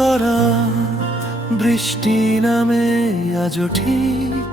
তরা বৃষ্টি নামে আজও ঠিক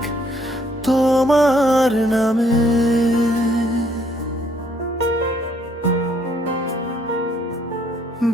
তোমার নামে।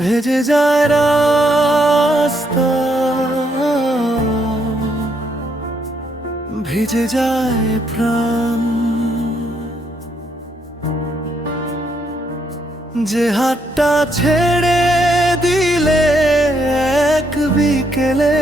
ভেজে যায় রাস্তা, ভিজে যায় প্রাণ, যে হাতটা ছেড়ে দিলে এক বিকেলে,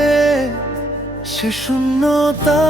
সে শূন্যতা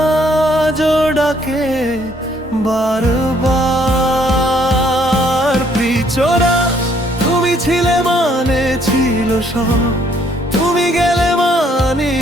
ডাকে বারবার। প্রিচোরা তুমি ছিলে মানে ছিল সব, তুমি গেলে মানে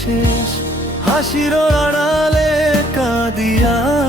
শেষ। হাসির আড়ালে কাঁদি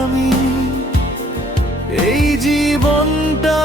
আমি, এই জীবনটা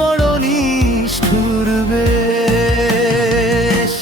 বড় নিষ্ঠুর বেশ।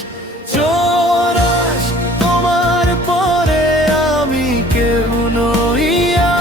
চোরাস তোমার পরে আমি কেউ নই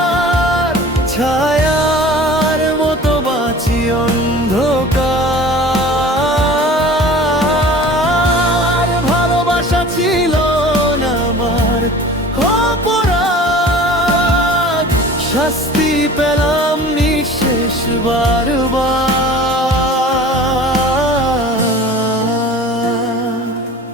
আর, ছায়ার মতো বাঁচি অন্ধকার। ভালোবাসা ছিল না আমার অপরাধ, শাস্তি পেলাম নিঃশেষ বারবার।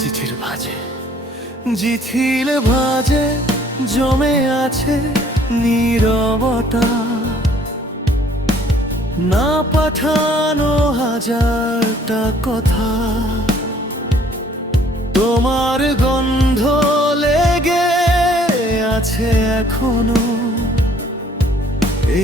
চিঠির ভাজে, চিঠির ভাজে জমে আছে নীরবতা, না পাঠানো হাজারটা কথা। তোমার গন্ধ লেগে আছে এখনো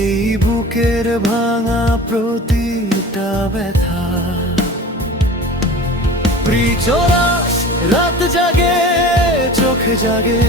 এই বুকের ভাঙা প্রতিটা ব্যথা। প্রিচোরাস রাত জাগে, চোখে জাগে,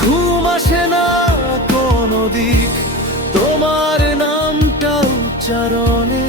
ঘুম আসে না কোনো দিক তোমার নামটা উচ্চারণে।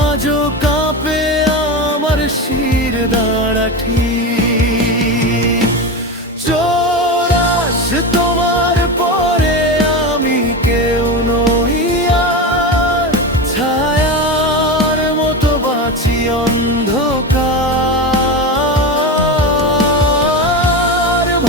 আজও কাঁপে আমার শির দাঁড়া ঠিক। চোরাস তোমার পরে আমি কেউ নই আর, ছায়ার মতো বাঁচি অন্ধকার।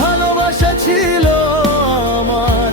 ভালোবাসা ছিল আমার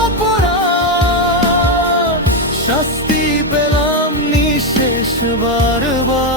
অপরাধ, শাস্তি পেলাম নিঃশেষ বারবার।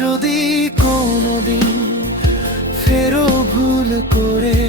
যদি কোনোদিন ফেরো ভুল করে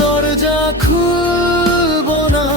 দরজা খুলবো না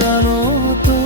জানো তো,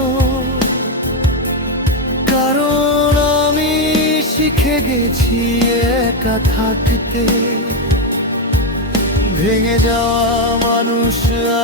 কারণ আমি শিখে গেছি একা থাকতে। ভেঙে যাওয়া মানুষ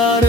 আর